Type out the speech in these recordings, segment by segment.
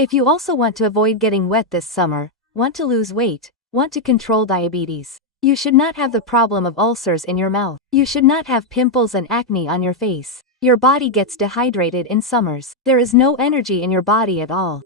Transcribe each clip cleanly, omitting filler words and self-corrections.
If you also want to avoid getting wet this summer, want to lose weight, want to control diabetes, you should not have the problem of ulcers in your mouth, you should not have pimples and acne on your face, your body gets dehydrated in summers, there is no energy in your body at all.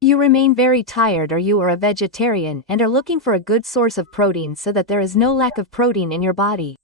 You remain very tired or you are a vegetarian and are looking for a good source of protein so that there is no lack of protein in your body.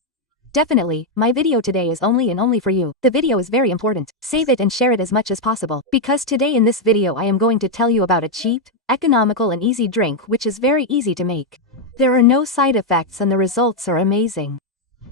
Definitely, my video today is only for you. The video is very important. Save it and share it as much as possible. Because today in this video I am going to tell you about a cheap, economical and easy drink which is very easy to make. There are no side effects and the results are amazing.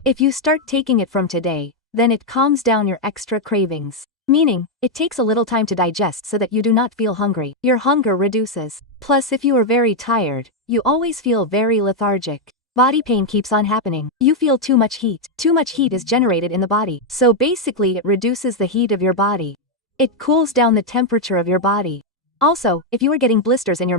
If you start taking it from today, then it calms down your extra cravings. Meaning, it takes a little time to digest so that you do not feel hungry. Your hunger reduces. Plus if you are very tired, you always feel very lethargic. Body pain keeps on happening. You feel too much heat. Too much heat is generated in the body. So basically it reduces the heat of your body. It cools down the temperature of your body. Also, if you are getting blisters in your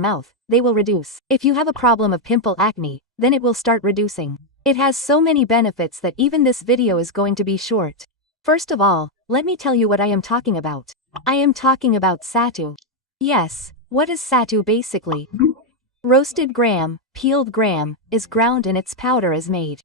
mouth, they will reduce. If you have a problem of pimple acne, then it will start reducing. It has so many benefits that even this video is going to be short. First of all, let me tell you what I am talking about. I am talking about Sattu. Yes, what is Sattu basically? Roasted gram, peeled gram, is ground and its powder is made.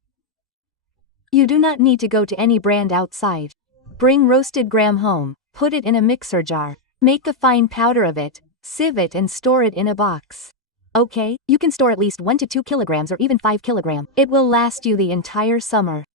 You do not need to go to any brand outside. Bring roasted gram home, put it in a mixer jar, make a fine powder of it, sieve it and store it in a box. Okay, you can store at least 1 to 2 kilograms or even 5 kilograms. It will last you the entire summer.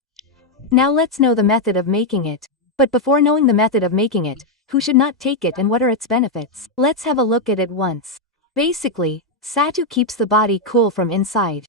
Now let's know the method of making it. But before knowing the method of making it, who should not take it and what are its benefits? Let's have a look at it once. Basically, Sattu keeps the body cool from inside.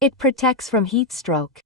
It protects from heat stroke.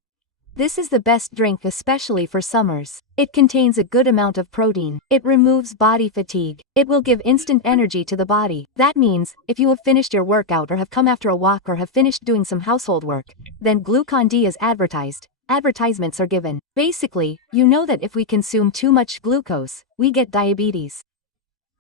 This is the best drink especially for summers. It contains a good amount of protein. It removes body fatigue. It will give instant energy to the body. That means, if you have finished your workout or have come after a walk or have finished doing some household work, then Glucon-D is advertised. Advertisements are given. Basically, you know that if we consume too much glucose, we get diabetes.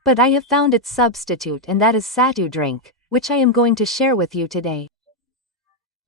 But I have found its substitute and that is Sattu drink, which I am going to share with you today.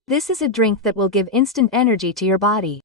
This is a drink that will give instant energy to your body.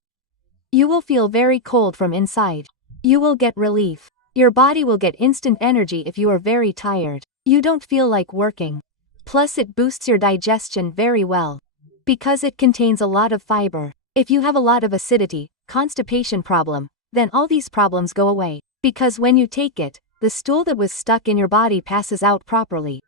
You will feel very cold from inside. You will get relief. Your body will get instant energy if you are very tired. You don't feel like working. Plus it boosts your digestion very well. Because it contains a lot of fiber. If you have a lot of acidity, constipation problem, then all these problems go away. Because when you take it, the stool that was stuck in your body passes out properly.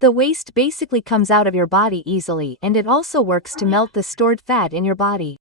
The waste basically comes out of your body easily and it also works to melt the stored fat in your body.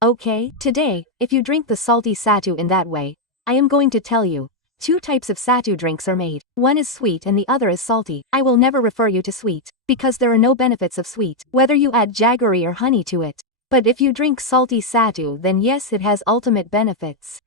Okay, today, if you drink the salty Sattu in that way, I am going to tell you, 2 types of Sattu drinks are made. One is sweet and the other is salty. I will never refer you to sweet, because there are no benefits of sweet, whether you add jaggery or honey to it. But if you drink salty Sattu then yes it has ultimate benefits.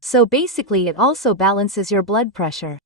So basically it also balances your blood pressure.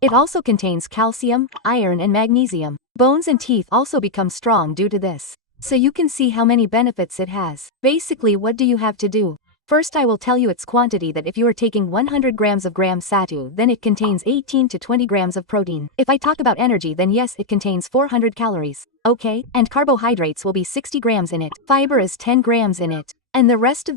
It also contains calcium, iron and magnesium. Bones and teeth also become strong due to this. So you can see how many benefits it has. Basically what do you have to do? First I will tell you its quantity that if you are taking 100 grams of gram Sattu then it contains 18 to 20 grams of protein. If I talk about energy then yes it contains 400 calories. Okay, and carbohydrates will be 60 grams in it. Fiber is 10 grams in it. And the rest of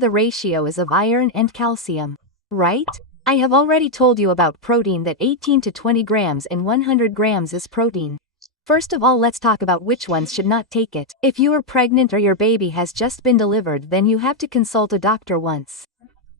the ratio is of iron and calcium. Right? I have already told you about protein that 18 to 20 grams and 100 grams is protein. First of all let's talk about which ones should not take it. If you are pregnant or your baby has just been delivered then you have to consult a doctor once.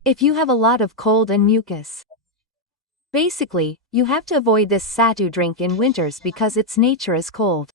If you have a lot of cold and mucus. Basically, you have to avoid this Sattu drink in winters because its nature is cold.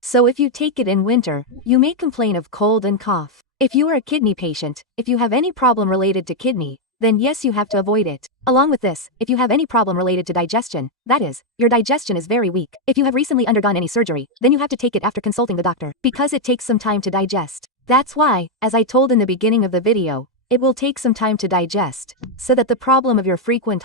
So if you take it in winter, you may complain of cold and cough. If you are a kidney patient, if you have any problem related to kidney, then yes you have to avoid it. Along with this, if you have any problem related to digestion, that is, your digestion is very weak. If you have recently undergone any surgery, then you have to take it after consulting the doctor, because it takes some time to digest. That's why, as I told in the beginning of the video, it will take some time to digest, so that the problem of your frequent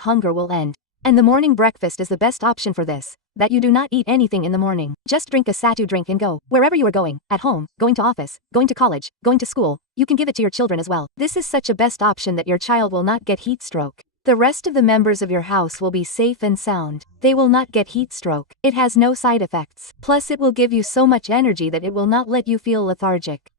hunger will end. And the morning breakfast is the best option for this, that you do not eat anything in the morning. Just drink a Sattu drink and go. Wherever you are going, at home, going to office, going to college, going to school, you can give it to your children as well. This is such a best option that your child will not get heat stroke. The rest of the members of your house will be safe and sound. They will not get heat stroke. It has no side effects. Plus it will give you so much energy that it will not let you feel lethargic.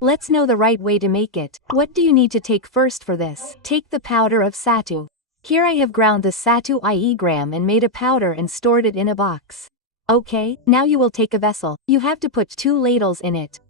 Let's know the right way to make it. What do you need to take first for this? Take the powder of Sattu. Here I have ground the Sattu IE gram and made a powder and stored it in a box. Okay, now you will take a vessel. You have to put 2 ladles in it.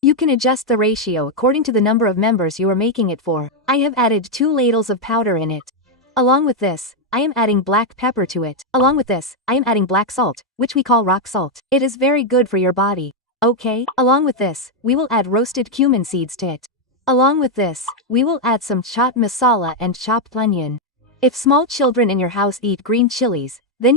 You can adjust the ratio according to the number of members you are making it for. I have added 2 ladles of powder in it. Along with this, I am adding black pepper to it. Along with this, I am adding black salt, which we call rock salt. It is very good for your body. Okay, along with this, we will add roasted cumin seeds to it. Along with this, we will add some chaat masala and chopped onion. If small children in your house eat green chilies, then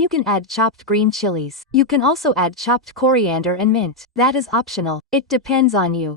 you can add chopped green chilies. You can also add chopped coriander and mint. That is optional. It depends on you.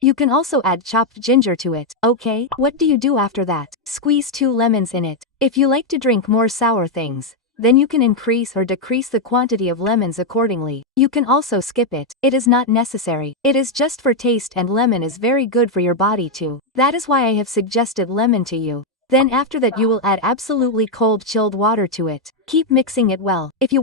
You can also add chopped ginger to it. Okay, what do you do after that? Squeeze 2 lemons in it. If you like to drink more sour things, then you can increase or decrease the quantity of lemons accordingly. You can also skip it. It is not necessary. It is just for taste, and lemon is very good for your body too. That is why I have suggested lemon to you. Then after that you will add absolutely cold chilled water to it. Keep mixing it well. If you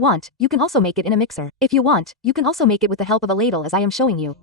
want, you can also make it in a mixer. If you want, you can also make it with the help of a ladle as I am showing you.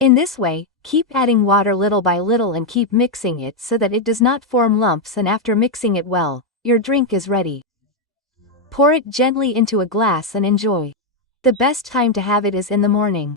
In this way, keep adding water little by little and keep mixing it so that it does not form lumps, and after mixing it well, your drink is ready. Pour it gently into a glass and enjoy. The best time to have it is in the morning.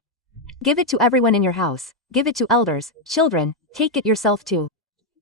Give it to everyone in your house. Give it to elders, children, take it yourself too.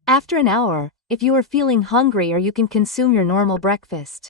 After an hour, if you are feeling hungry, or you can consume your normal breakfast.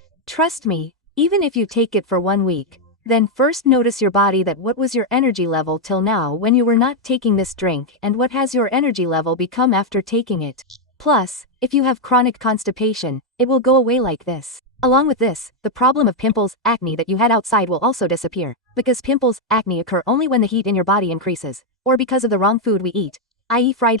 Trust me, even if you take it for 1 week, then first notice your body, that what was your energy level till now when you were not taking this drink, and what has your energy level become after taking it. Plus, if you have chronic constipation, it will go away like this. Along with this, the problem of pimples, acne that you had outside will also disappear, because pimples, acne occur only when the heat in your body increases, or because of the wrong food we eat, i.e. fried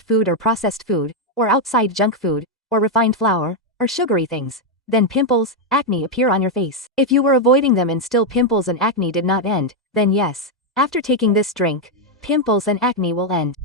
food or processed food, or outside junk food, or refined flour, or sugary things. Then pimples, acne appear on your face. If you were avoiding them and still pimples and acne did not end, then yes, after taking this drink, pimples and acne will end.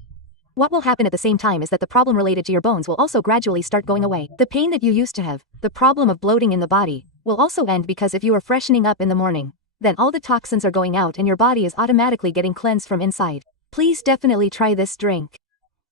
What will happen at the same time is that the problem related to your bones will also gradually start going away. The pain that you used to have, the problem of bloating in the body, will also end, because if you are freshening up in the morning, then all the toxins are going out and your body is automatically getting cleansed from inside. Please definitely try this drink.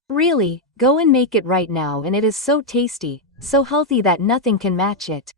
Really, go and make it right now, and it is so tasty, so healthy that nothing can match it.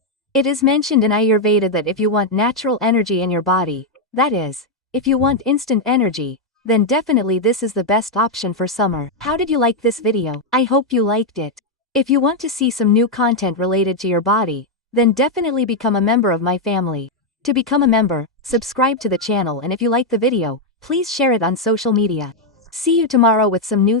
It is mentioned in Ayurveda that if you want natural energy in your body, that is, if you want instant energy, then definitely this is the best option for summer. How did you like this video? I hope you liked it. If you want to see some new content related to your body, then definitely become a member of my family. To become a member, subscribe to the channel, and if you like the video, please share it on social media. See you tomorrow with some new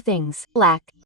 things. Black.